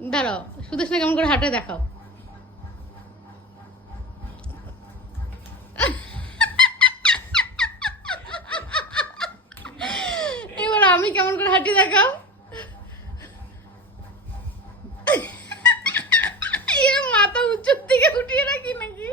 দাঁড়াও, সুদেশনা কেমন করে হাঁটে দেখাও। এবার আমি কেমন করে হাঁটি দেখাও। এর মাথা উঁচুর দিকে উঠিয়ে রাখি নাকি?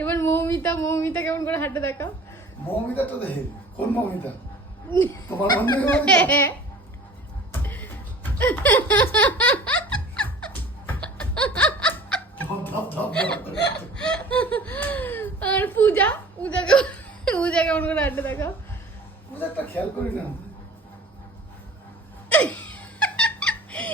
এবার মৌমিতা কেমন করে হাঁটে দেখাও। মৌমিতা তো দেখে, কোন মৌমিতা? তোমার বান্ধবী মৌমিতা? ধপ ধপ ধপ ধপ করে। আর পূজা কেমন করে হাঁটে দেখাও। একটা খেয়াল করি না।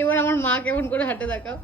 এবার আমার মা কেমন করে হাঁটে দেখাও।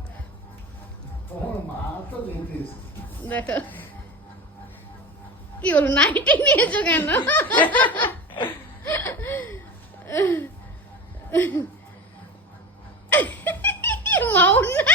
তোমার মা তো লেটেস্ট। দেখো কি বলো, নাইটি নিয়েছো কেন? মাউন না।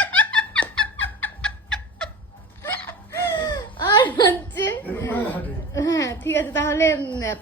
আর হচ্ছে এরকম ভাবে হাঁটে। হ্যাঁ ঠিক আছে, তাহলে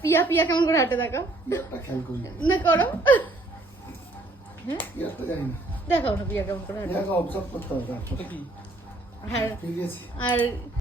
পিয়া কেমন করে হাঁটে দেখাও। একটা খেয়াল করি না। না করো। হ্যাঁ ইয়ারটা জানি না। দেখাও না পিয়া কেমন করে হাঁটে। ইয়াকে অবজার্ভ করতে হবে। ওটা কি? আর ঠিক আছে। আর